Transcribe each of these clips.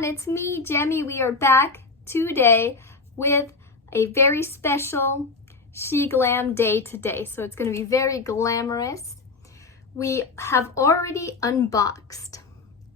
everyone, it's me, Jemmy. We are back today with a very special Sheglam day today. So it's going to be very glamorous. We have already unboxed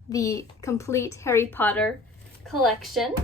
the complete Harry Potter collection.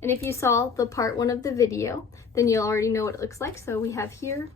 And if you saw the part one of the video, then you'll already know what it looks like. So we have here,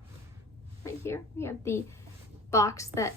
right here, we have the box that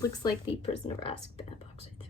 looks like the Prisoner of Azkaban box right there.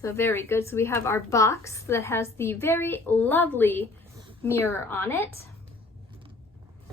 So very good. So we have our box that has the very lovely mirror on it.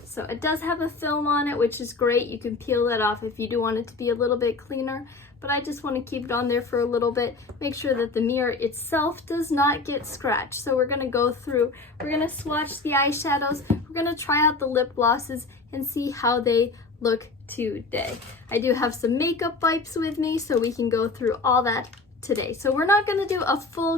So it does have a film on it, which is great. You can peel that off if you do want it to be a little bit cleaner, but I just want to keep it on there for a little bit. Make sure that the mirror itself does not get scratched. So we're going to go through, we're going to swatch the eyeshadows, we're going to try out the lip glosses and see how they look today. I do have some makeup wipes with me, so we can go through all that today. So we're not going to do a full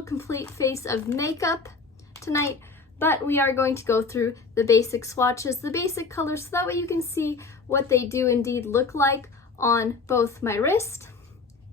complete face of makeup tonight, but we are going to go through the basic swatches, the basic colors, so that way you can see what they do indeed look like on both my wrist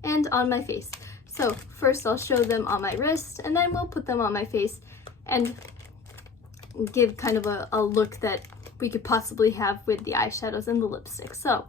and on my face. So first I'll show them on my wrist, and then we'll put them on my face and give kind of a look that we could possibly have with the eyeshadows and the lipstick. So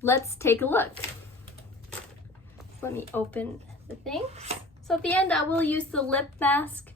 let's take a look. Let me open the things. So at the end I will use the lip mask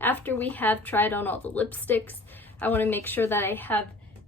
after we have tried on all the lipsticks. I want to make sure that I have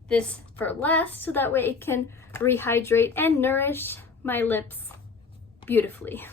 this for last, so that way it can rehydrate and nourish my lips beautifully.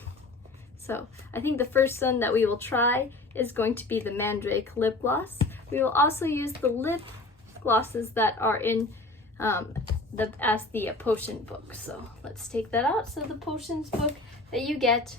So I think the first one that we will try is going to be the Mandrake lip gloss. We will also use the lip glosses that are in the potion book. So let's take that out. So the potions book that you get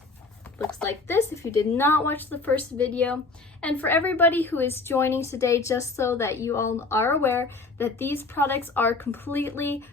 looks like this if you did not watch the first video. And for everybody who is joining today, just so that you all are aware that these products are completely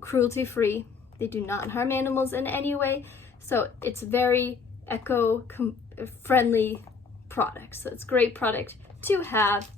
cruelty-free. They do not harm animals in any way. So it's very eco-friendly product. So it's a great product to have.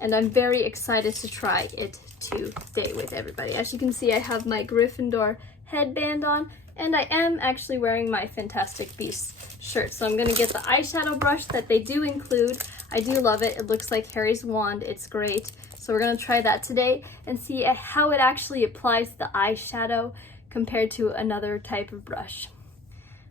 And I'm very excited to try it today with everybody. As you can see, I have my Gryffindor headband on, and I am actually wearing my Fantastic Beasts shirt. So I'm going to get the eyeshadow brush that they do include. I do love it. It looks like Harry's wand. It's great. So we're going to try that today and see how it actually applies the eyeshadow compared to another type of brush.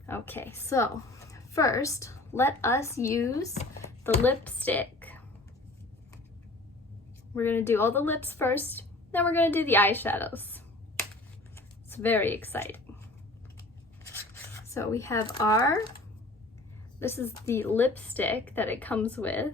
Okay, so first, let us use the lipstick. We're going to do all the lips first, then we're going to do the eyeshadows. It's very exciting. So we have this is the lipstick that it comes with.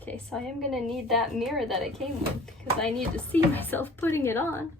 Okay, so I am going to need that mirror that it came with because I need to see myself putting it on.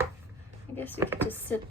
I guess we could just sit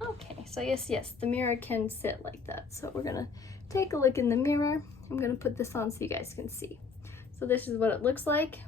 okay, so yes, the mirror can sit like that. So we're going to take a look in the mirror. I'm going to put this on so you guys can see. So this is what it looks like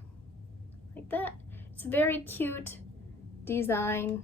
that. It's a very cute design,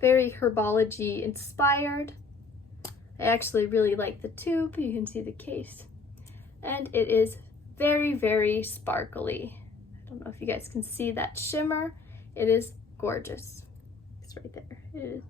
very herbology inspired. I actually really like the tube. You can see the case. And it is very, very sparkly. I don't know if you guys can see that shimmer. It is gorgeous. It's right there. It is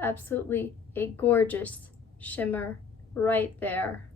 absolutely a gorgeous shimmer right there.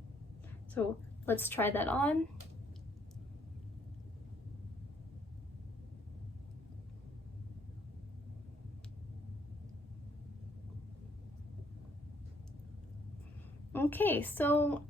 So let's try that on. Okay, so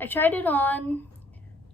I tried it on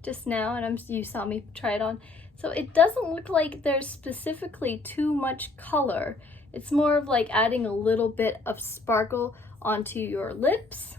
just now, and you saw me try it on. So it doesn't look like there's specifically too much color. It's more of like adding a little bit of sparkle onto your lips.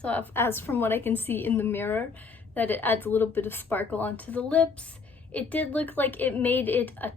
So as from what I can see in the mirror, that it adds a little bit of sparkle onto the lips. It did look like it made it a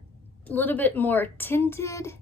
little bit more tinted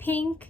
pink.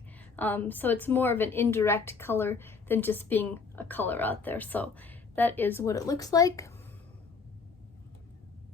So it's more of an indirect color than just being a color out there. So that is what it looks like.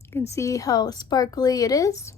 You can see how sparkly it is.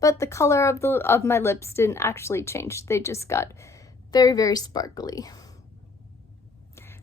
But the color of my lips didn't actually change. They just got very, very sparkly.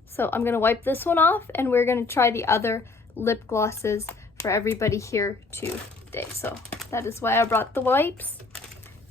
So I'm gonna wipe this one off, and we're gonna try the other lip glosses for everybody here today. So that is why I brought the wipes,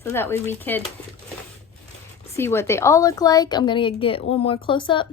so that way we could see what they all look like. I'm gonna get one more close-up.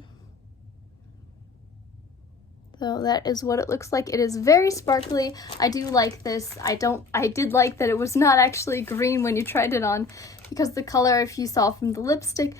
So that is what it looks like. It is very sparkly. I do like this. I did like that it was not actually green when you tried it on, because the color, if you saw from the lipstick,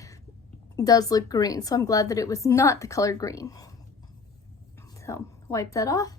does look green. So I'm glad that it was not the color green. So wipe that off.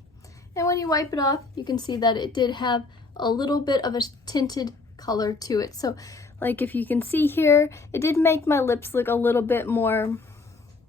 And when you wipe it off, you can see that it did have a little bit of a tinted color to it. So like if you can see here, it did make my lips look a little bit more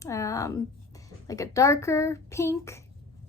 like a darker pink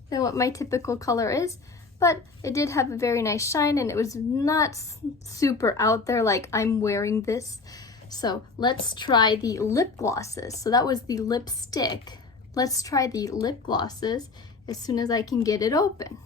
than what my typical color is, but it did have a very nice shine, and it was not super out there like I'm wearing this. So let's try the lip glosses. So that was the lipstick. Let's try the lip glosses as soon as I can get it open.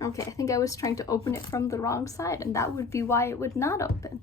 Okay, I think I was trying to open it from the wrong side, and that would be why it would not open.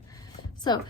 So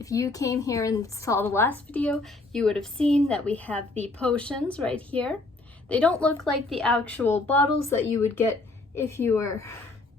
if you came here and saw the last video, you would have seen that we have the potions right here. They don't look like the actual bottles that you would get if you were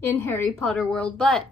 in Harry Potter world, but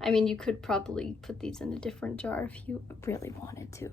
I mean, you could probably put these in a different jar if you really wanted to.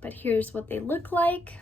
But here's what they look like.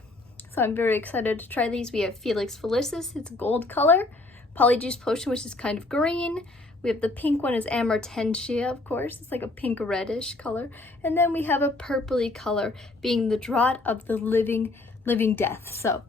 So I'm very excited to try these. We have Felix Felicis, it's gold color. Polyjuice Potion, which is kind of green. We have the pink one is Amortentia, of course. It's like a pink reddish color. And then we have a purpley color being the Draught of the Living Death. So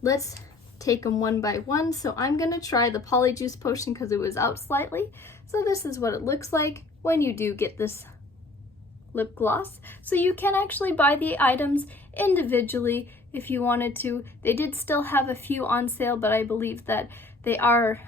let's take them one by one. So I'm gonna try the Polyjuice Potion because it was out slightly. So this is what it looks like when you do get this lip gloss. So you can actually buy the items individually if you wanted to. They did still have a few on sale, but I believe that they are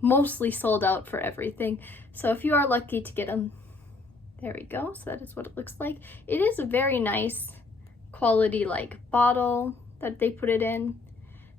mostly sold out for everything. So if you are lucky to get them, there we go. So that is what it looks like. It is a very nice quality like bottle that they put it in.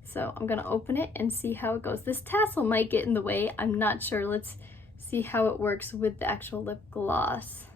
So I'm gonna open it and see how it goes. This tassel might get in the way, I'm not sure. Let's see how it works with the actual lip gloss.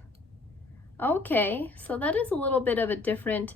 Okay, so that is a little bit of a different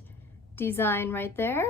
design right there.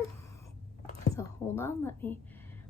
So hold on, let me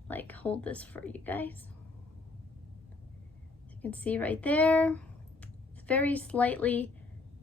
like hold this for you guys. You can see right there, it's very slightly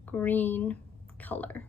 green color.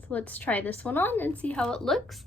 So let's try this one on and see how it looks.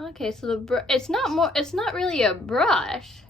Okay, so it's not really a brush.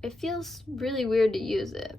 It feels really weird to use it.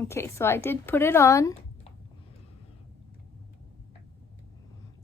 Okay, so I did put it on.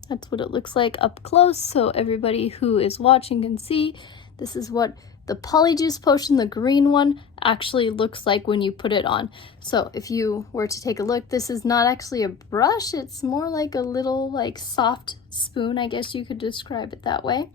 That's what it looks like up close, so everybody who is watching can see. This is what the Polyjuice Potion, the green one, actually looks like when you put it on. So if you were to take a look, this is not actually a brush, it's more like a little like soft spoon, I guess you could describe it that way.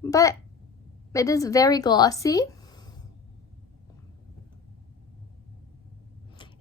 But it is very glossy.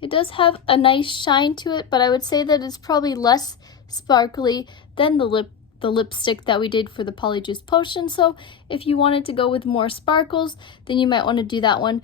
It does have a nice shine to it, but I would say that it's probably less sparkly than the lipstick that we did for the Polyjuice Potion. So if you wanted to go with more sparkles, then you might want to do that one.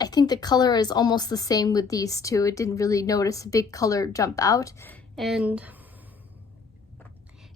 I think the color is almost the same with these two. It didn't really notice a big color jump out. And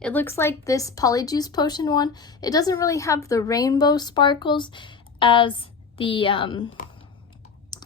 it looks like this Polyjuice Potion one, it doesn't really have the rainbow sparkles as the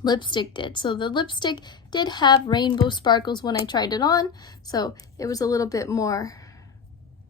lipstick did. So the lipstick did have rainbow sparkles when I tried it on, so it was a little bit more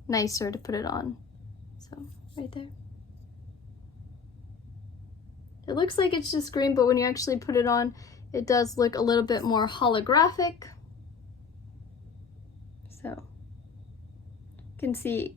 nicer to put it on. So right there. It looks like it's just green, but when you actually put it on, it does look a little bit more holographic. So you can see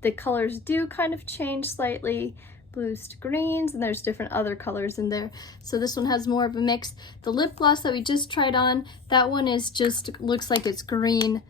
the colors do kind of change slightly. Blues to greens, and there's different other colors in there. So this one has more of a mix. The lip gloss that we just tried on, that one is just looks like it's green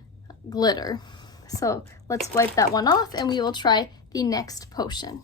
glitter. So let's wipe that one off and we will try the next potion.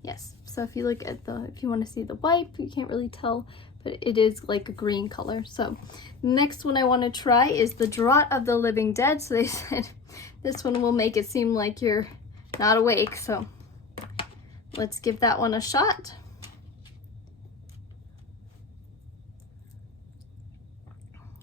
Yes, so if you look at if you want to see the wipe, you can't really tell, but it is like a green color. So next one I want to try is the Draught of the Living Dead. So they said this one will make it seem like you're not awake, so let's give that one a shot.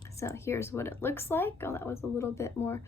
So here's what it looks like. Oh, that was a little bit more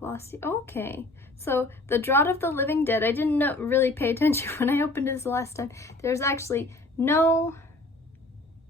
glossy. Okay, so the Draught of the Living Dead, I didn't really pay attention when I opened this last time. There's actually no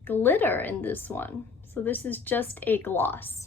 glitter in this one. So this is just a gloss.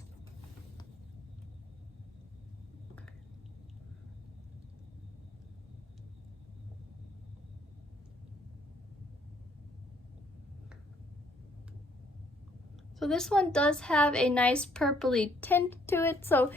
So this one does have a nice purpley tint to it. So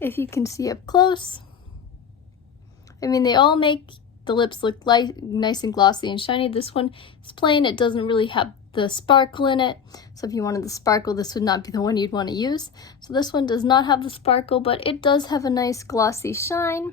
if you can see up close, I mean, they all make the lips look nice and glossy and shiny. This one is plain. It doesn't really have the sparkle in it. So if you wanted the sparkle, this would not be the one you'd want to use. So this one does not have the sparkle, but it does have a nice glossy shine.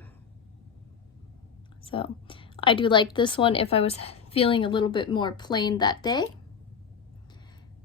So I do like this one if I was feeling a little bit more plain that day.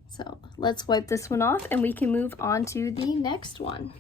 So let's wipe this one off and we can move on to the next one.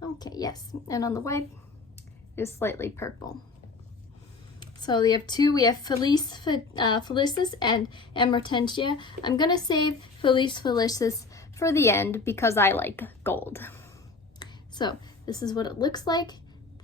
Okay, yes, and on the wipe is slightly purple. So we have two. We have Felicis and Emertentia. I'm gonna save Felicis for the end because I like gold. So this is what it looks like.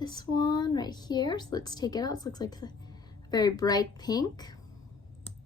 This one right here. So let's take it out. It looks like a very bright pink.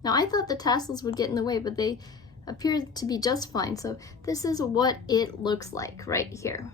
Now I thought the tassels would get in the way, but they appear to be just fine. So this is what it looks like right here.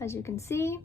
As you can see,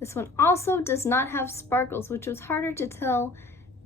this one also does not have sparkles, which was harder to tell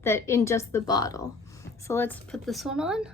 that in just the bottle. So let's put this one on.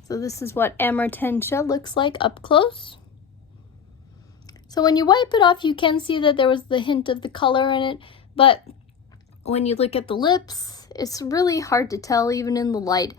So this is what Emertentia looks like up close. So when you wipe it off, you can see that there was the hint of the color in it, but when you look at the lips, it's really hard to tell even in the light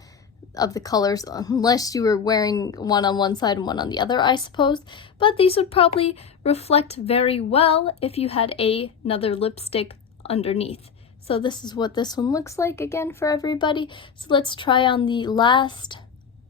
of the colors, unless you were wearing one on one side and one on the other, I suppose. But these would probably reflect very well if you had another lipstick underneath. So this is what this one looks like again for everybody. So let's try on the last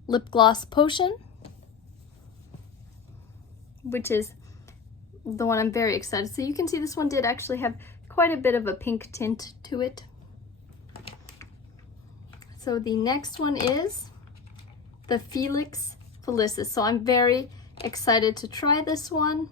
lip gloss potion, which is the one I'm very excited. So you can see this one did actually have quite a bit of a pink tint to it. So the next one is the Felix Felicis. So I'm very excited to try this one,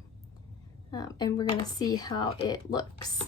and we're gonna see how it looks.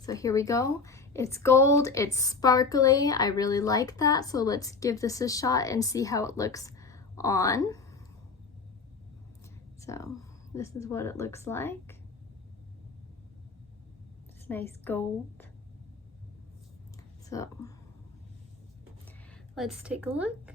So here we go. It's gold, it's sparkly. I really like that. So let's give this a shot and see how it looks on. So this is what it looks like. It's nice gold. So let's take a look.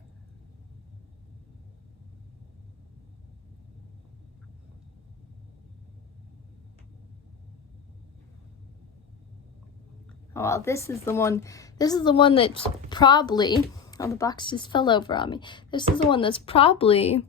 Oh, well, this is the one that's probably, oh, the box just fell over on me. This is the one that's probably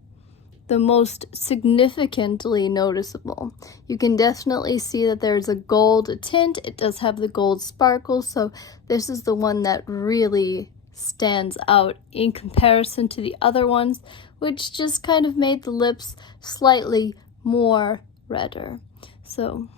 the most significantly noticeable. You can definitely see that there's a gold tint. It does have the gold sparkle, so this is the one that really stands out in comparison to the other ones, which just kind of made the lips slightly more redder. So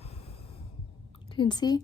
you can see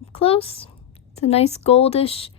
up close, it's a nice goldish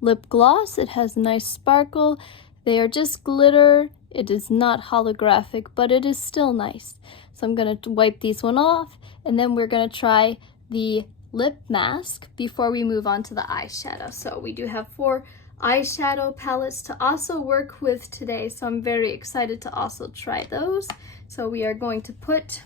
lip gloss. It has a nice sparkle. They are just glitter. It is not holographic, but it is still nice. So I'm going to wipe these one off, and then we're going to try the lip mask before we move on to the eyeshadow. So we do have 4 eyeshadow palettes to also work with today, so I'm very excited to also try those. So we are going to put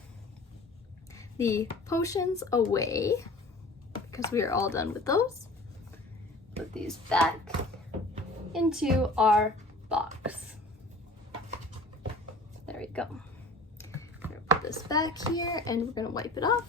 the potions away because we are all done with those. Put these back into our box. There we go. We're gonna put this back here and we're gonna wipe it off.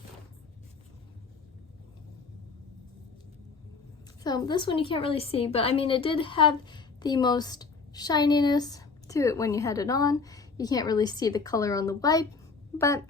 So this one you can't really see, but I mean it did have the most shininess to it when you had it on. You can't really see the color on the wipe, but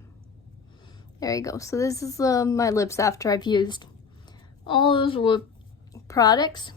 there you go. So this is my lips after I've used all those lip products.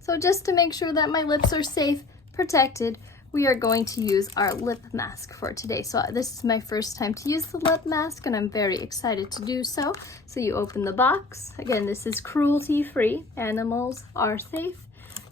So just to make sure that my lips are safe, protected, we are going to use our lip mask for today. So this is my first time to use the lip mask and I'm very excited to do so. So you open the box. Again, this is cruelty-free. Animals are safe.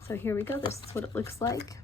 So here we go. This is what it looks like.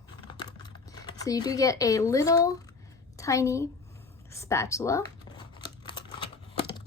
So you do get a little tiny spatula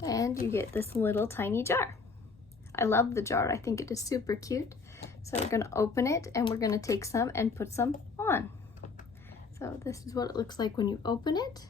and you get this little tiny jar. I love the jar. I think it is super cute. So we're gonna open it and we're gonna take some and put some on. So this is what it looks like when you open it.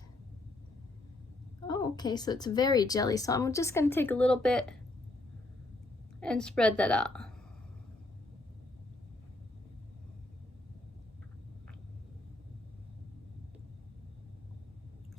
Oh, okay, so it's very jelly. So I'm just gonna take a little bit and spread that out.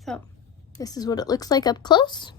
So this is what it looks like up close.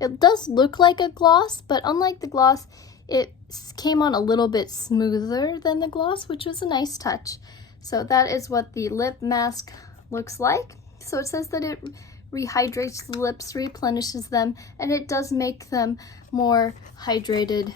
It does look like a gloss, but unlike the gloss, it came on a little bit smoother than the gloss, which was a nice touch. So that is what the lip mask looks like. So it says that it rehydrates the lips, replenishes them, and it does make them more hydrated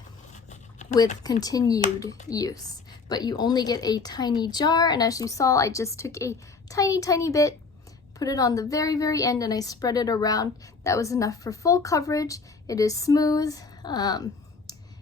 with continued use. But you only get a tiny jar, and as you saw, I just took a tiny bit, put it on the very end, and I spread it around. That was enough for full coverage. It is smooth.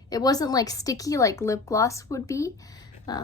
It wasn't like sticky like lip gloss would be.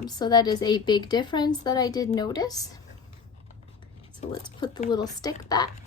So that is a big difference that I did notice. So let's put the little stick back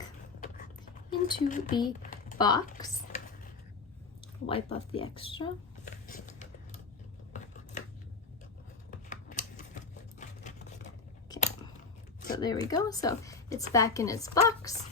into the box. Wipe off the extra. Okay, so there we go. So it's back in its box.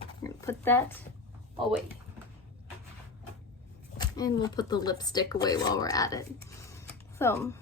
I'm gonna put that away. And we'll put the lipstick away while we're at it. So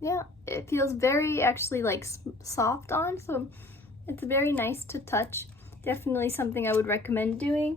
yeah, it feels very actually like soft on, so it's very nice to touch. Definitely something I would recommend doing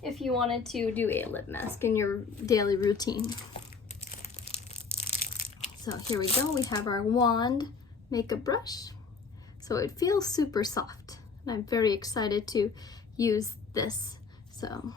if you wanted to do a lip mask in your daily routine. So here we go, we have our wand makeup brush. So it feels super soft and I'm very excited to use this. So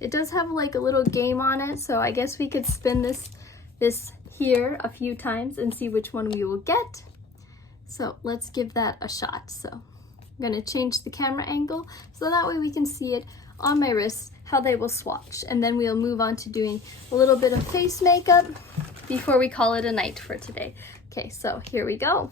it does have like a little game on it, so I guess we could spin this here a few times and see which one we will get. So let's give that a shot. So I'm gonna change the camera angle so that way we can see it on my wrists, how they will swatch. And then we'll move on to doing a little bit of face makeup before we call it a night for today. Okay, so here we go.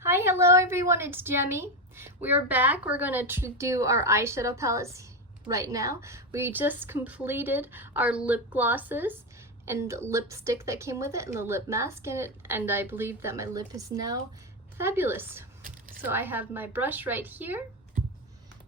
Hi, hello everyone, it's Jemmy. We are back. We're gonna do our eyeshadow palettes right now. We just completed our lip glosses and the lipstick that came with it and the lip mask in it, and I believe that my lip is now fabulous. So I have my brush right here.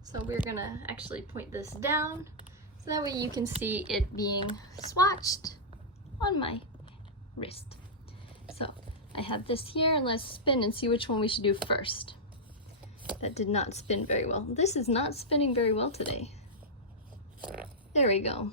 So we're gonna actually point this down so that way you can see it being swatched on my wrist. So I have this here and let's spin and see which one we should do first. That did not spin very well. This is not spinning very well today. There we go.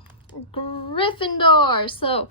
Gryffindor. So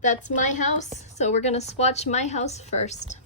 that's my house. So we're gonna swatch my house first.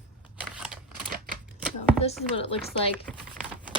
So this is what it looks like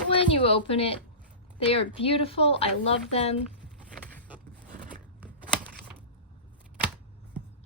when you open it. They are beautiful. I love them.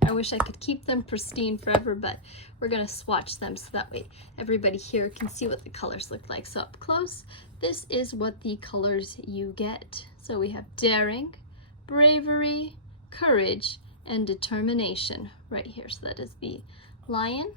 I wish I could keep them pristine forever, but we're gonna swatch them so that way everybody here can see what the colors look like. So up close, this is what the colors you get. So we have daring, bravery, courage, and determination right here. So that is the lion.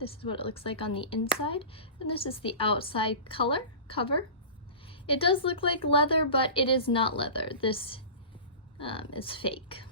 This is what it looks like on the inside. And this is the outside cover. It does look like leather, but it is not leather. This is fake.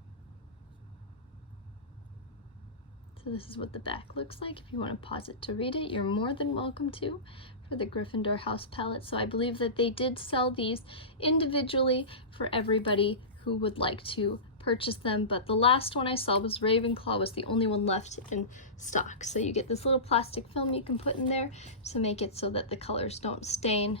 So this is what the back looks like. If you want to pause it to read it, you're more than welcome to, for the Gryffindor house palette. So I believe that they did sell these individually for everybody who would like to purchase them, but the last one I saw was Ravenclaw, was the only one left in stock. So you get this little plastic film you can put in there to make it so that the colors don't stain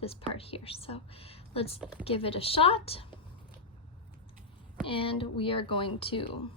this part here. So let's give it a shot, and we are going to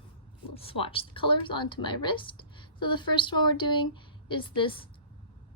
swatch the colors onto my wrist. So the first one we're doing is this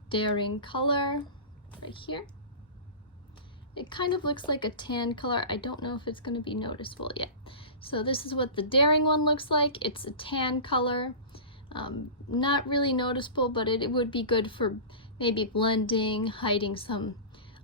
daring color right here. It kind of looks like a tan color. I don't know if it's going to be noticeable yet. So this is what the Daring one looks like. It's a tan color. Not really noticeable, but it would be good for maybe blending, hiding some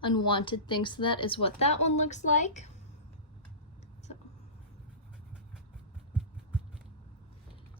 unwanted things. So that is what that one looks like. So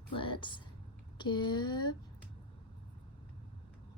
let's give,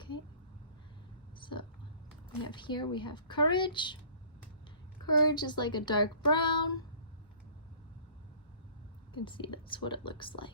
okay, so we have Courage. Courage is like a dark brown. You can see that's what it looks like.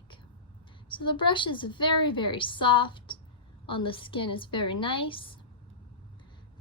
So the brush is very, very soft on the skin, is very nice.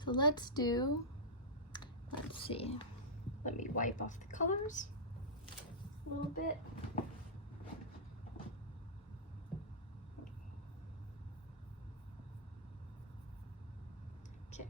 So let's see, let me wipe off the colors a little bit. Okay,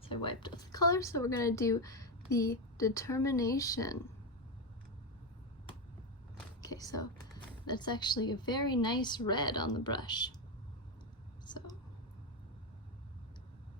so I wiped off the colors, so we're gonna do the Determination. Okay, so that's actually a very nice red on the brush. So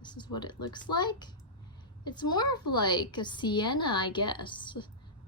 this is what it looks like. It's more of like a sienna, I guess,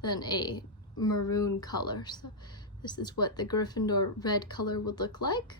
than a maroon color. So this is what the Gryffindor red color would look like.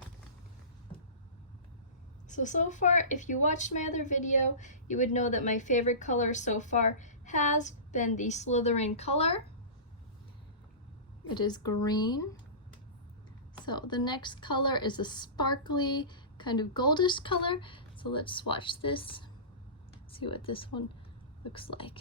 So far, if you watched my other video, you would know that my favorite color so far has been the Slytherin color. It is green. So the next color is a sparkly kind of goldish color. So let's swatch this, see what this one looks like.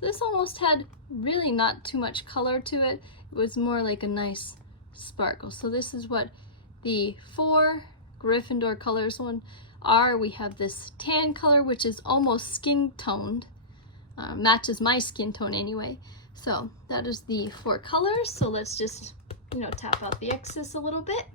So this almost had really not too much color to it. It was more like a nice sparkle. So this is what the 4 Gryffindor colors are. We have this tan color, which is almost skin toned, matches my skin tone anyway. So that is the 4 colors. So let's just, tap out the excess a little bit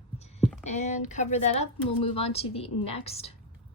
and cover that up, and we'll move on to the next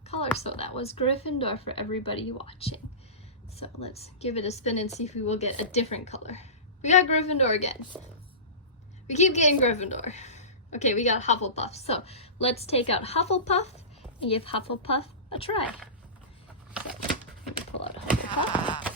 color. So that was Gryffindor for everybody watching. So let's give it a spin and see if we will get a different color. We got Gryffindor again. We keep getting Gryffindor. Okay, we got Hufflepuff. So let's take out Hufflepuff and give Hufflepuff a try. So let me pull out Hufflepuff.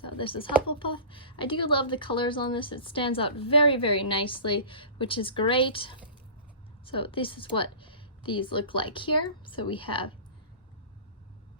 So this is Hufflepuff. I do love the colors on this. It stands out very, very nicely, which is great. So this is what these look like here. So we have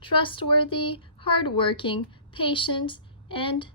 trustworthy, hardworking, patient, and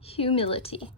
humility.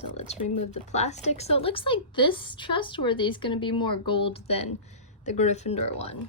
So let's remove the plastic. So it looks like this trustworthy is going to be more gold than the Gryffindor one.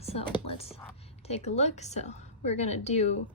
So let's take a look. So we're going to do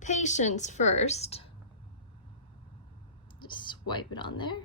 patience first. Just swipe it on there.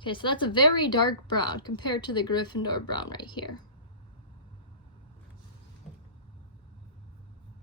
Okay, so that's a very dark brown compared to the Gryffindor brown right here.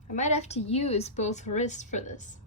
I might have to use both wrists for this.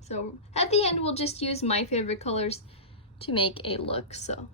So at the end, we'll just use my favorite colors to make a look. So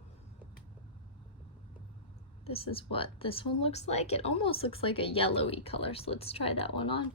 this is what this one looks like. It almost looks like a yellowy color. So let's try that one on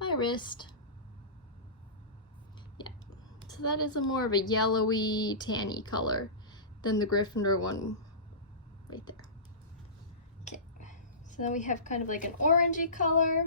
my wrist. Yeah, so that is a more of a yellowy, tanny color than the Gryffindor one right there. Okay, so then we have kind of like an orangey color.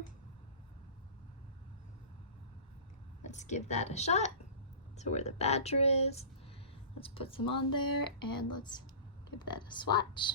Let's give that a shot. So where the badger is, let's put some on there and let's give that a swatch.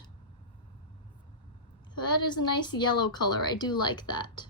So that is a nice yellow color. I do like that.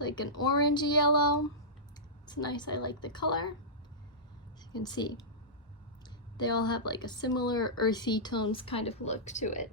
Like an orangey yellow. It's nice. I like the color. As you can see, they all have like a similar earthy tones kind of look to it.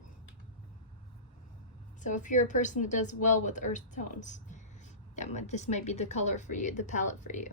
So if you're a person that does well with earth tones, this might be the color for you, the palette for you.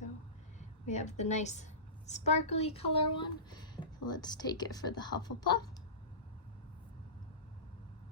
So we have the nice sparkly color one. So let's take it for the Hufflepuff.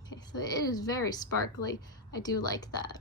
Okay, so it is very sparkly. I do like that.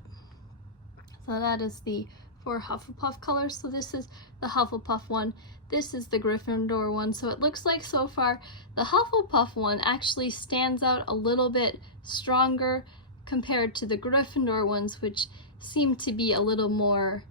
So that is the 4 Hufflepuff colors. So this is the Hufflepuff one. This is the Gryffindor one. So it looks like so far the Hufflepuff one actually stands out a little bit stronger compared to the Gryffindor ones, which seem to be a little more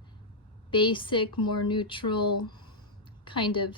basic, more neutral, kind of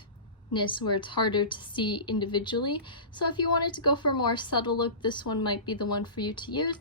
where it's harder to see individually. So if you wanted to go for a more subtle look, this one might be the one for you to use.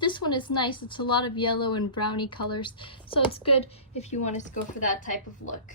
This one is nice. It's a lot of yellow and browny colors, so it's good if you wanted to go for that type of look.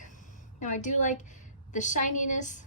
Now I do like the shininess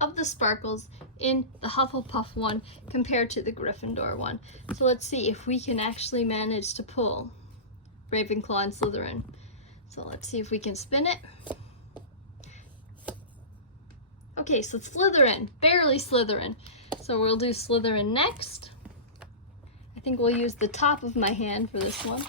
of the sparkles in the Hufflepuff one compared to the Gryffindor one. So let's see if we can actually manage to pull Ravenclaw and Slytherin. So let's see if we can spin it. Okay, so Slytherin, barely Slytherin. So we'll do Slytherin next. I think we'll use the top of my hand for this one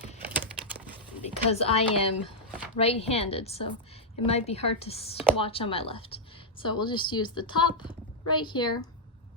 because I am right-handed, so it might be hard to swatch on my left. So we'll just use the top right here,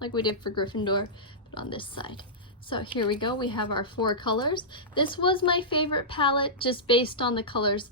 like we did for Gryffindor, but on this side. So here we go, we have our 4 colors. This was my favorite palette just based on the colors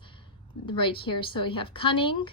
right here. So we have Cunning,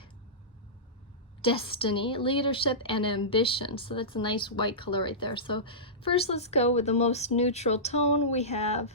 Destiny, Leadership, and Ambition. So that's a nice white color right there. So first let's go with the most neutral tone we have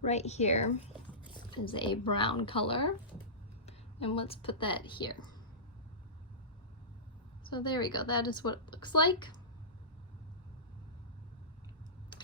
right here is a brown color. And let's put that here. So there we go, that is what it looks like.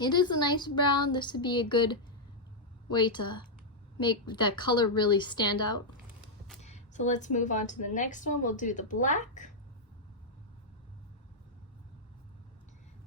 It is a nice brown. This would be a good way to make that color really stand out. So let's move on to the next one. We'll do the black.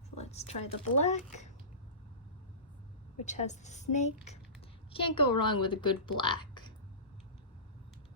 So let's try the black, which has the snake. You can't go wrong with a good black.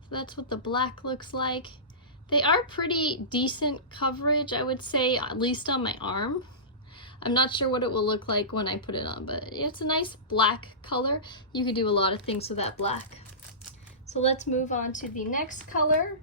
So that's what the black looks like. They are pretty decent coverage, I would say, at least on my arm. I'm not sure what it will look like when I put it on, but it's a nice black color. You could do a lot of things with that black. So let's move on to the next color.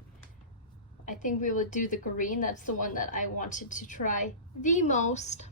I think we would do the green. That's the one that I wanted to try the most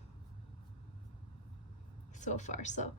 so far. So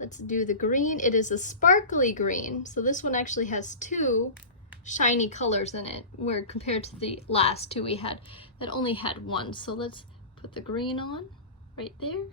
let's do the green. It is a sparkly green. So this one actually has 2 shiny colors in it, where compared to the last 2 we had that only had 1. So let's put the green on right there.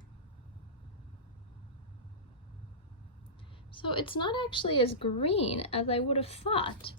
So it's not actually as green as I would have thought.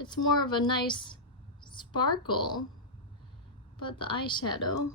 It's more of a nice sparkle, but the eyeshadow,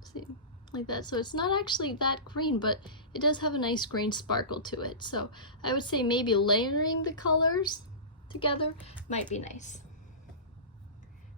see, like that. So it's not actually that green, but it does have a nice green sparkle to it. So I would say maybe layering the colors together might be nice.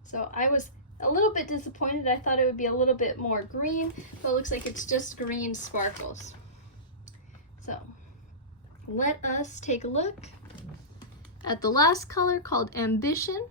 So I was a little bit disappointed. I thought it would be a little bit more green, but it looks like it's just green sparkles. So let us take a look at the last color called Ambition.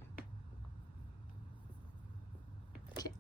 Okay,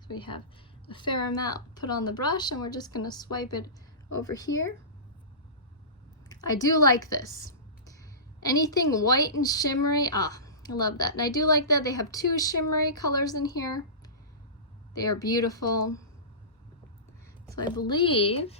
so we have a fair amount put on the brush, and we're just going to swipe it over here. I do like this. Anything white and shimmery, I love that. And I do like that they have 2 shimmery colors in here. They are beautiful. So I believe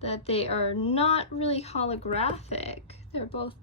that they are not really holographic. They're both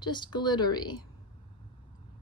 just glittery.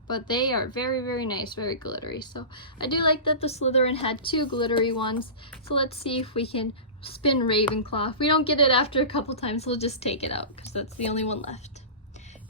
But they are very, very nice, very glittery. So I do like that the Slytherin had 2 glittery ones. So let's see if we can spin Ravenclaw. If we don't get it after a couple times, we'll just take it out because that's the only one left.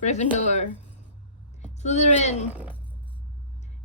Gryffindor, Slytherin,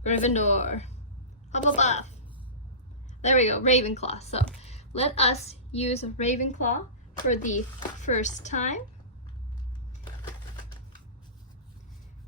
Gryffindor, Hufflepuff. There we go, Ravenclaw. So let us use Ravenclaw for the first time.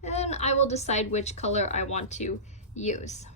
And I will decide which color I want to use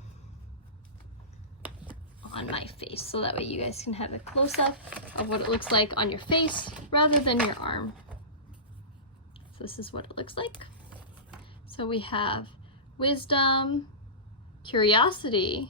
on my face, so that way you guys can have a close-up of what it looks like on your face rather than your arm. So this is what it looks like. So we have Wisdom, Curiosity,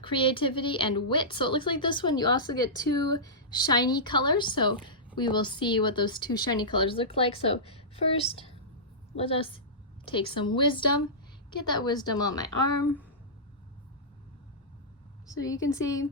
Creativity, and Wit. So it looks like this one you also get 2 shiny colors, so we will see what those 2 shiny colors look like. So first, let us take some Wisdom, get that Wisdom on my arm. So you can see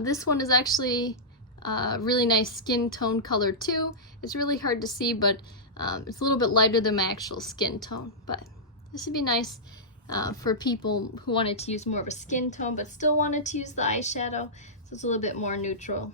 this one is actually a really nice skin tone color too. It's really hard to see, but it's a little bit lighter than my actual skin tone. But this would be nice for people who wanted to use more of a skin tone, but still wanted to use the eyeshadow. So it's a little bit more neutral,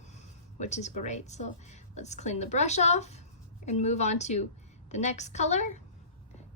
which is great. So let's clean the brush off and move on to the next color.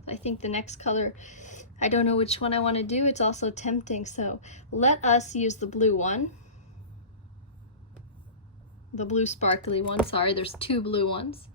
I think the next color, I don't know which one I want to do. It's also tempting, so let us use the blue one. The blue sparkly one, sorry, there's two blue ones.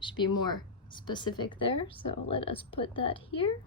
Should be more specific there, so let us put that here.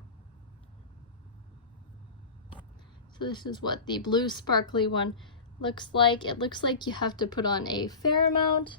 So this is what the blue sparkly one looks like. It looks like you have to put on a fair amount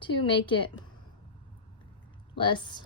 to make it less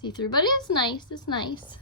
see-through, but it's nice, it's nice.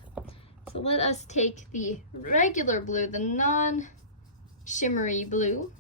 So let us take the regular blue, the non-shimmery blue,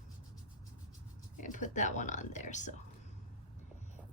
and put that one on there. So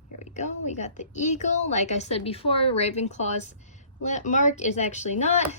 here we go, we got the eagle. Like I said before, Ravenclaw's mark is actually not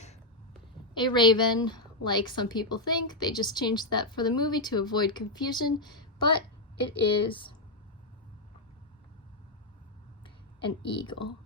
a raven like some people think. They just changed that for the movie to avoid confusion, but it is an eagle.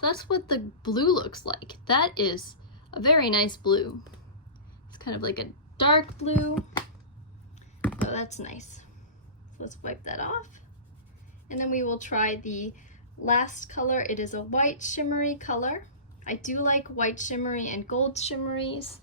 So that's what the blue looks like. That is a very nice blue. It's kind of like a dark blue. So that's nice. So let's wipe that off. And then we will try the last color. It is a white shimmery color. I do like white shimmery and gold shimmeries.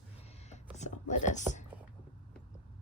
So let us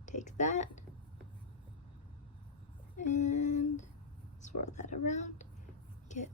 take that and swirl that around. Get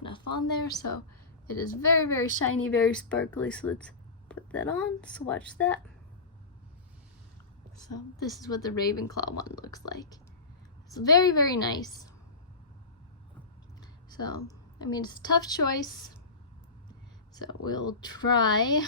enough on there, so it is very, very shiny, very sparkly. So let's put that on, swatch that. So this is what the Ravenclaw one looks like. It's very, very nice. So, I mean, it's a tough choice. So we'll try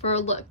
for a look.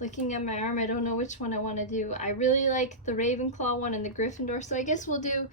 Looking at my arm, I don't know which one I want to do. I really like the Ravenclaw one and the Gryffindor, so I guess we'll do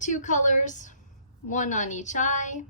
two colors, one on each eye.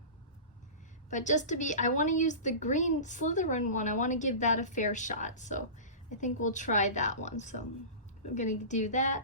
But just to be, I want to use the green Slytherin one. I want to give that a fair shot, so I think we'll try that one. So I'm going to do that.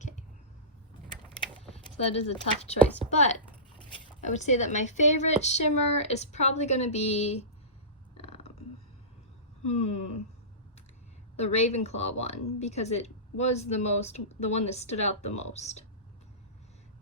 Okay. So that is a tough choice, but I would say that my favorite shimmer is probably going to be the Ravenclaw one, because it was the one that stood out the most.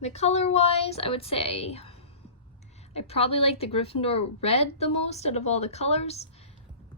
The color wise, I would say I probably like the Gryffindor red the most out of all the colors,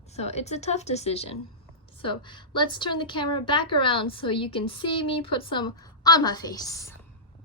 so it's a tough decision. So let's turn the camera back around so you can see me put some on my face.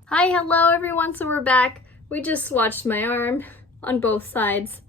Hi, hello everyone, so we're back. We just swatched my arm on both sides.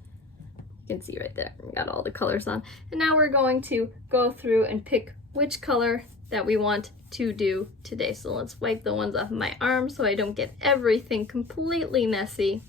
You can see right there, we got all the colors on. And now we're going to go through and pick which color that we want to do today. So let's wipe the ones off my arm so I don't get everything completely messy.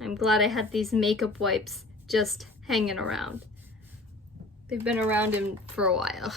I'm glad I had these makeup wipes just hanging around. They've been around for a while.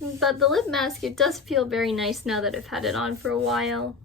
But the lip mask, it does feel very nice now that I've had it on for a while.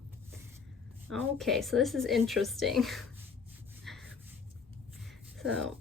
Okay, so this is interesting. So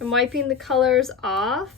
I'm wiping the colors off.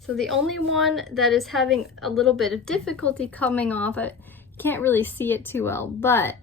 So the only one that is having a little bit of difficulty coming off, I can't really see it too well, but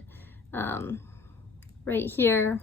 right here,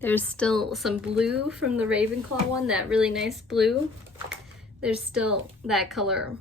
there's still some blue from the Ravenclaw one, that really nice blue. There's still that color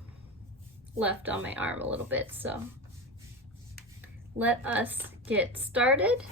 left on my arm a little bit, so let us get started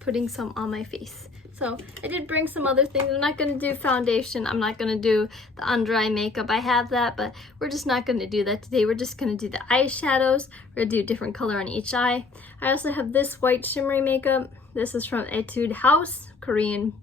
putting some on my face. So I did bring some other things. I'm not going to do foundation. I'm not going to do the under eye makeup. I have that, but we're just not going to do that today. We're just going to do the eyeshadows. We're going to do a different color on each eye. I also have this white shimmery makeup. This is from Etude House, Korean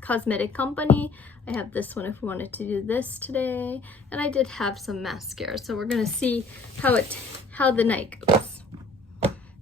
cosmetic company. I have this one if we wanted to do this today. And I did have some mascara. So we're going to see how the night goes.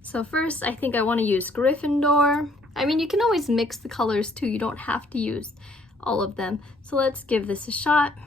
So first, I think I want to use Gryffindor. I mean, you can always mix the colors too. You don't have to use all of them. So let's give this a shot. I'm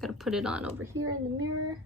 gonna put it on over here in the mirror.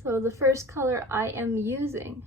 So the first color I am using,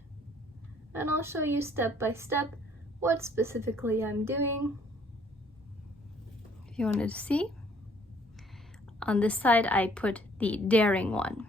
and I'll show you step by step what specifically I'm doing. If you wanted to see, on this side I put the Daring one.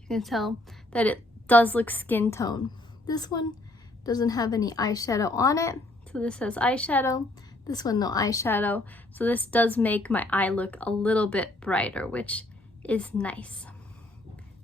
You can tell that it does look skin tone. This one doesn't have any eyeshadow on it, so this has eyeshadow. This one, no eyeshadow. So this does make my eye look a little bit brighter, which is nice.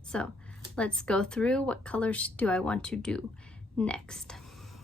So let's go through what colors do I want to do next.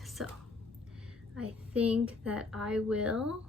So I think that I will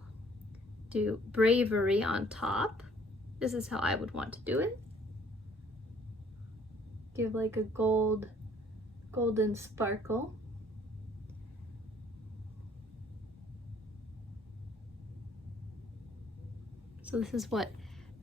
do Bravery on top. This is how I would want to do it. Give like a golden sparkle. So this is what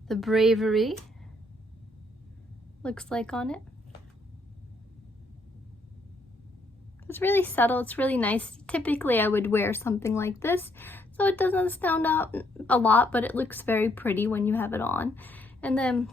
the Bravery looks like on it. It's really subtle, it's really nice. Typically I would wear something like this, so it doesn't stand out a lot, but it looks very pretty when you have it on. And then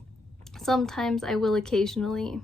sometimes I will occasionally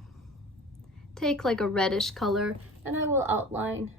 take like a reddish color and I will outline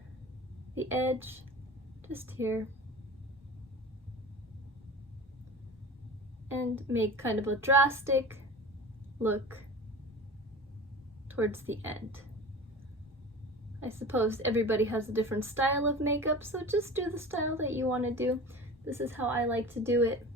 the edge just here and make kind of a drastic look towards the end. I suppose everybody has a different style of makeup, so just do the style that you want to do. This is how I like to do it.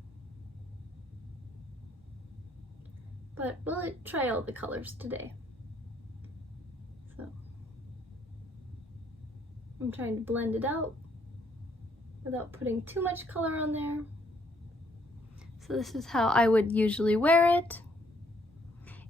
But we'll try all the colors today. So I'm trying to blend it out without putting too much color on there. So this is how I would usually wear it.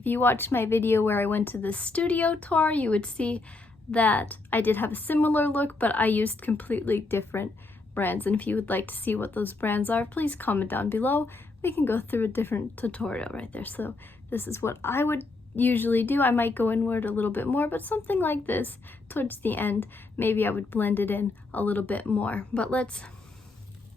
If you watched my video where I went to the studio tour, you would see that I did have a similar look, but I used completely different brands. And if you would like to see what those brands are, please comment down below. We can go through a different tutorial right there. So this is what I would usually do. I might go inward a little bit more, but something like this towards the end, maybe I would blend it in a little bit more. But let's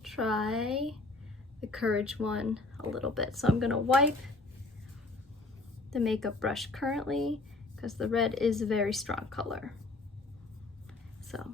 try the Courage one a little bit. So I'm gonna wipe the makeup brush currently because the red is a very strong color. So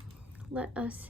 let us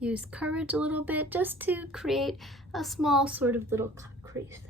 use Courage a little bit just to create a small sort of little cut crease.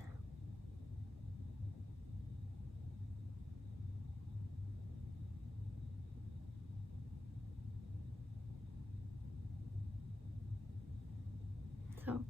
So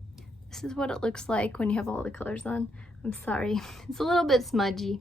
this is what it looks like when you have all the colors on. I'm sorry, it's a little bit smudgy.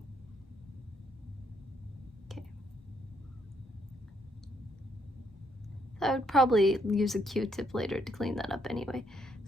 I would probably use a Q-tip later to clean that up anyway.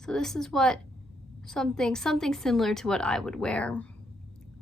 So this is what something similar to what I would wear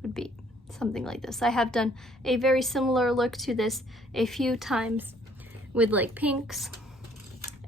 would be, something like this. I have done a very similar look to this a few times with like pinks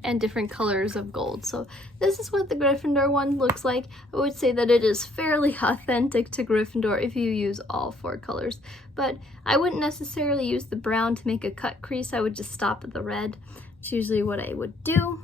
and different colors of gold. So this is what the Gryffindor one looks like. I would say that it is fairly authentic to Gryffindor if you use all 4 colors, but I wouldn't necessarily use the brown to make a cut crease. I would just stop at the red. It's usually what I would do.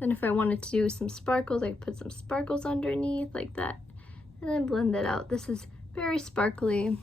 Then if I wanted to do some sparkles, I could put some sparkles underneath like that and then blend that out. This is very sparkly.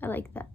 I like that.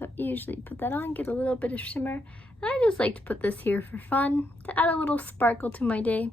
So I usually put that on, get a little bit of shimmer. And I just like to put this here for fun, to add a little sparkle to my day,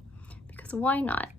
because why not?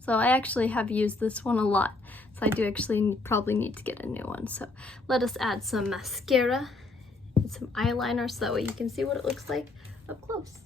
So I actually have used this one a lot. So I do actually probably need to get a new one. So let us add some mascara and some eyeliner so that way you can see what it looks like up close.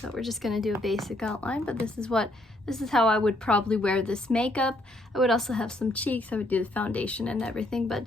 So we're just gonna do a basic outline, but this is how I would probably wear this makeup. I would also have some cheeks, I would do the foundation and everything, but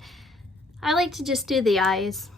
I like to just do the eyes.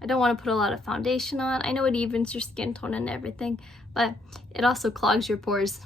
I don't want to put a lot of foundation on. I know it evens your skin tone and everything, but it also clogs your pores,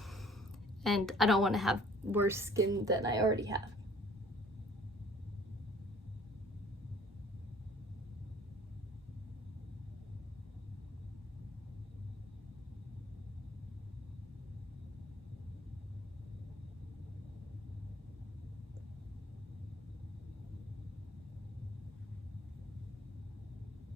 and I don't want to have worse skin than I already have.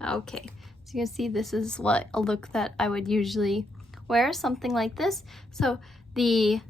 Okay, so you can see this is what a look that I would usually wear, something like this. So the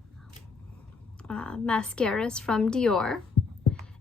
mascara is from Dior,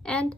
and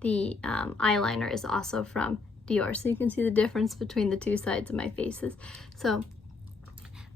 the eyeliner is also from Dior. So you can see the difference between the two sides of my faces. So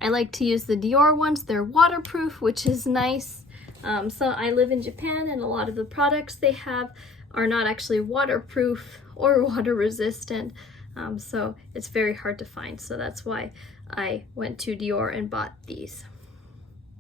I like to use the Dior ones. They're waterproof, which is nice. So I live in Japan, and a lot of the products they have are not actually waterproof or water resistant. So it's very hard to find. So that's why I went to Dior and bought these.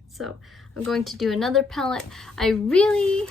So I'm going to do another palette. I really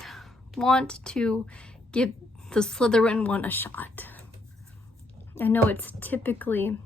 want to give the Slytherin one a shot. I know it's typically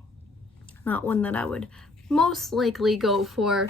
not one that I would most likely go for,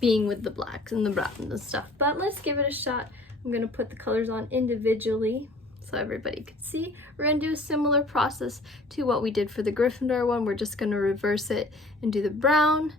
being with the blacks and the browns and stuff, but let's give it a shot. I'm gonna put the colors on individually so everybody can see. We're gonna do a similar process to what we did for the Gryffindor one. We're just gonna reverse it and do the brown,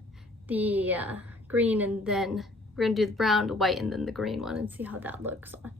the green, and then we're gonna do the brown, the white, and then the green one, and see how that looks on.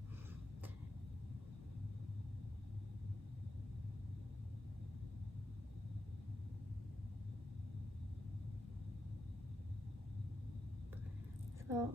So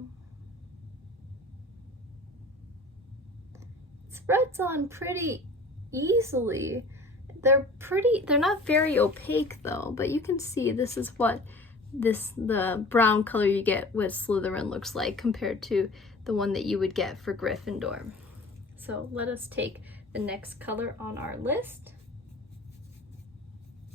it spreads on pretty easily. They're not very opaque though, but you can see this is what the brown color you get with Slytherin looks like compared to the one that you would get for Gryffindor. So let us take the next color on our list.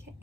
Okay,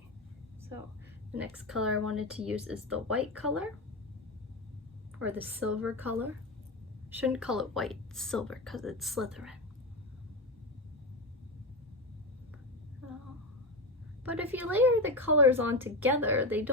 so the next color I wanted to use is the white color, or the silver color. Shouldn't call it white, it's silver, because it's Slytherin. But if you layer the colors on together, they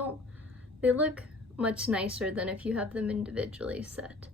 look much nicer than if you have them individually set.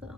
So,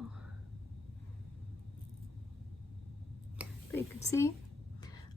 but you can see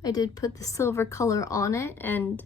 I did put the silver color on it, and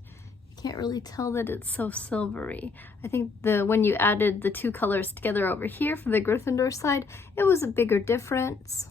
you can't really tell that it's so silvery. I think when you added the two colors together over here for the Gryffindor side, it was a bigger difference.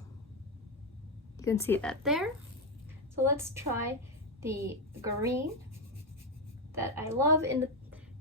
You can see that there. So let's try the green that I love in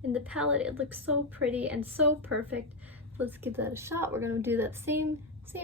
the palette. It looks so pretty and so perfect. Let's give that a shot. We're gonna do that same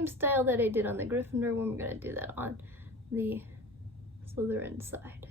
style that I did on the Gryffindor one. We're gonna do that on the Slytherin side.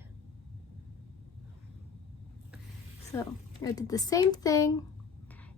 So I did the same thing.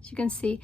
As you can see,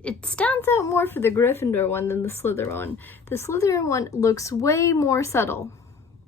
it stands out more for the Gryffindor one than the Slytherin one. The Slytherin one looks way more subtle.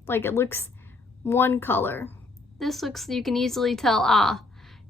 Like it looks one color. This looks, you can easily tell,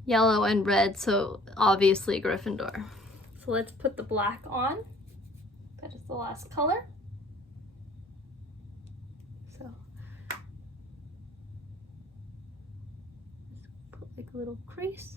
yellow and red, so obviously Gryffindor. So let's put the black on. That is the last color. So just put like a little crease.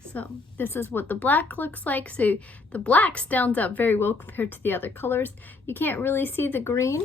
So this is what the black looks like. So the black stands out very well compared to the other colors. You can't really see the green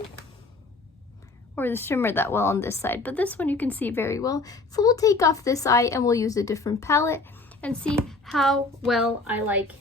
or the shimmer that well on this side, but this one you can see very well. So we'll take off this eye and we'll use a different palette and see how well I like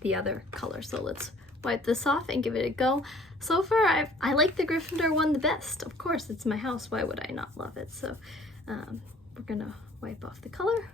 the other color. So let's wipe this off and give it a go. So far I like the Gryffindor one the best. Of course, it's my house, why would I not love it? So we're gonna wipe off the color.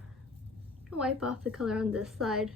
Wipe off the color on this side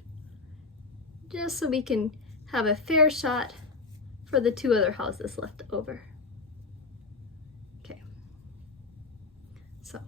just so we can have a fair shot for the two other houses left over. So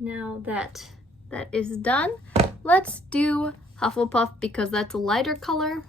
now that is done, let's do Hufflepuff because that's a lighter color.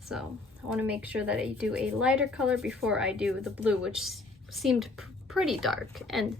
So I want to make sure that I do a lighter color before I do the blue, which seemed pretty dark and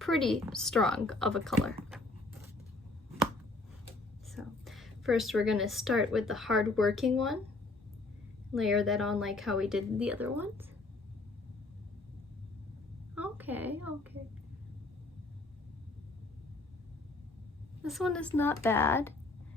pretty strong of a color. So first we're going to start with the hard working one. Layer that on like how we did the other ones. Okay. This one is not bad.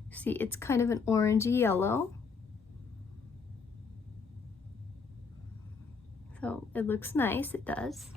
See, it's kind of an orangey yellow. So it looks nice, it does.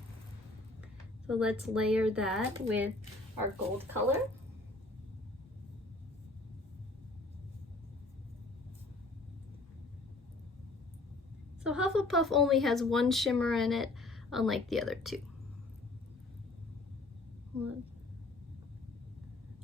So let's layer that with our gold color. So Hufflepuff only has one shimmer in it, unlike the other two.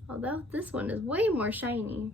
Although this one is way more shiny.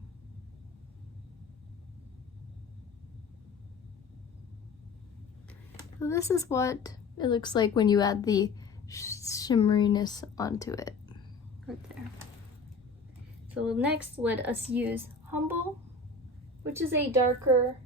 So this is what it looks like when you add the shimmeriness onto it, right there. So next, let us use Humble, which is a darker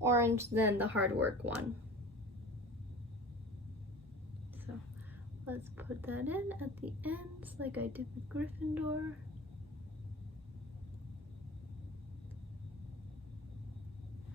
orange than the Hard Work one. So let's put that in at the ends like I did with Gryffindor.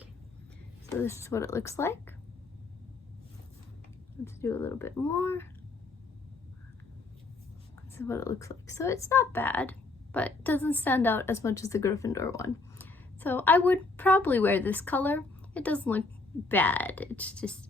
Okay, so this is what it looks like. Let's do a little bit more. This is what it looks like. So it's not bad, but it doesn't stand out as much as the Gryffindor one. So I would probably wear this color. It doesn't look bad. It's just,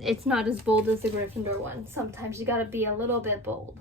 it's not as bold as the Gryffindor one. Sometimes you gotta be a little bit bold.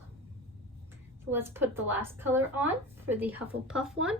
So let's put the last color on for the Hufflepuff one,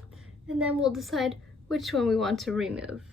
and then we'll decide which one we want to remove.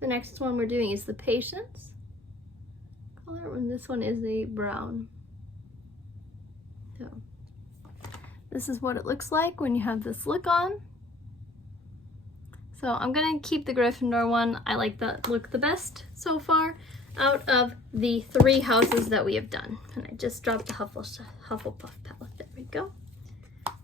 The next one we're doing is the Patience color, and this one is a brown. So this is what it looks like when you have this look on. So I'm gonna keep the Gryffindor one. I like that look the best so far out of the 3 houses that we have done. And I just dropped the Hufflepuff palette. There we go.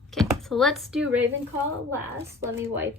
Okay, so let's do Ravenclaw last. Let me wipe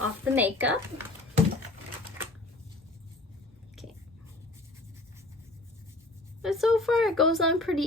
off the makeup. Okay. But so far it goes on pretty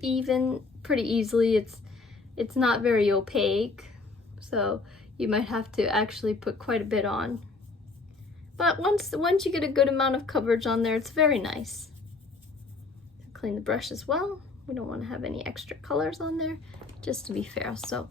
even, pretty easily. It's not very opaque, so you might have to actually put quite a bit on. But once you get a good amount of coverage on there, it's very nice. Clean the brush as well. We don't want to have any extra colors on there, just to be fair. So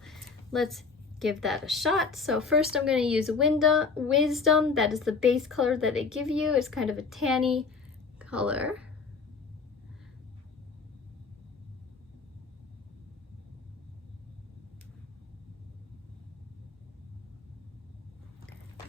let's give that a shot. So first I'm going to use Wisdom. That is the base color that they give you. It's kind of a tanny color.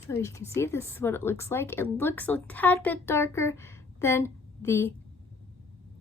So you can see this is what it looks like. It looks a tad bit darker than the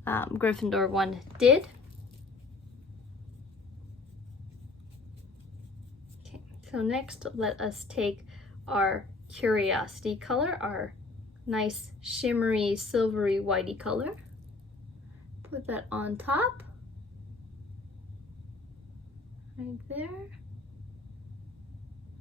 Gryffindor one did. Okay, so next let us take our Curiosity color, our nice shimmery, silvery, whitey color. Put that on top, right there.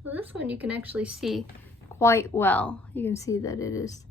So this one you can actually see quite well. You can see that it is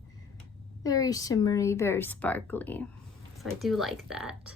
very shimmery, very sparkly. So I do like that.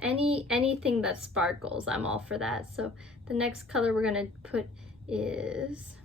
Anything that sparkles, I'm all for that. So the next color we're gonna put is,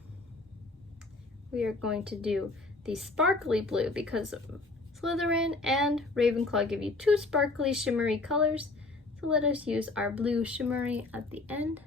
we are going to do the sparkly blue, because Slytherin and Ravenclaw give you 2 sparkly shimmery colors. So let us use our blue shimmery at the end.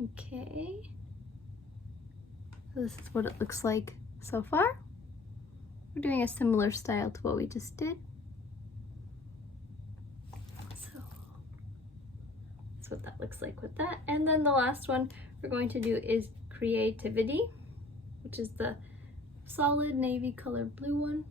Okay, so this is what it looks like so far. We're doing a similar style to what we just did. So that's what that looks like with that. And then the last one we're going to do is Creativity, which is the solid navy color blue one.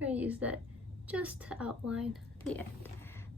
We're going to use that just to outline the end.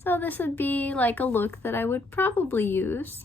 So this would be like a look that I would probably use.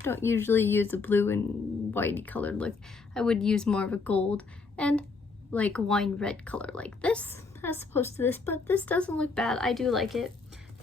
I don't usually use a blue and whitey colored look. I would use more of a gold and like wine red color like this as opposed to this, but this doesn't look bad. I do like it.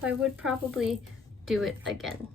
So I would probably do it again.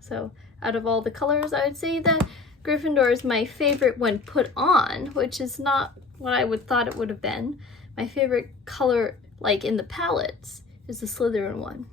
So out of all the colors, I would say that Gryffindor is my favorite when put on, which is not what I would thought it would have been. My favorite color, like in the palettes, is the Slytherin one.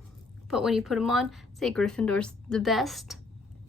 But when you put them on, say Gryffindor's the best.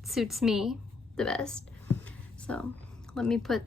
It suits me the best. So let me put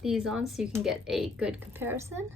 these on so you can get a good comparison.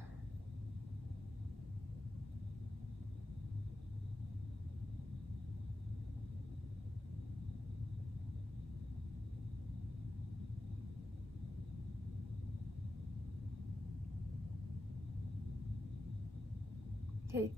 Okay,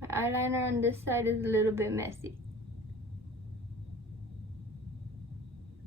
my eyeliner on this side is a little bit messy.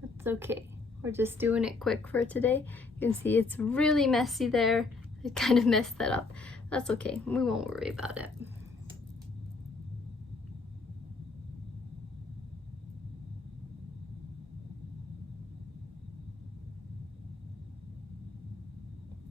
That's okay. We're just doing it quick for today. You can see it's really messy there. I kind of messed that up. That's okay. We won't worry about it.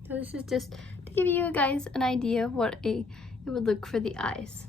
So this is just to give you guys an idea of what it would look for the eyes.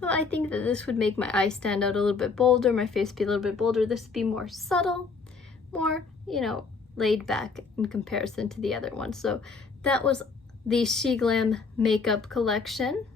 So I think that this would make my eyes stand out a little bit bolder, my face be a little bit bolder. This would be more subtle, more, you know, laid back in comparison to the other one. So that was the Sheglam makeup collection.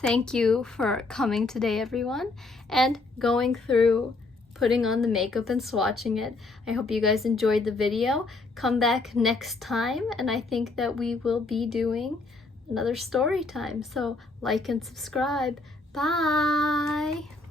Thank you for coming today, everyone, and going through putting on the makeup and swatching it. I hope you guys enjoyed the video. Come back next time, and I think that we will be doing another story time. So like and subscribe. Bye!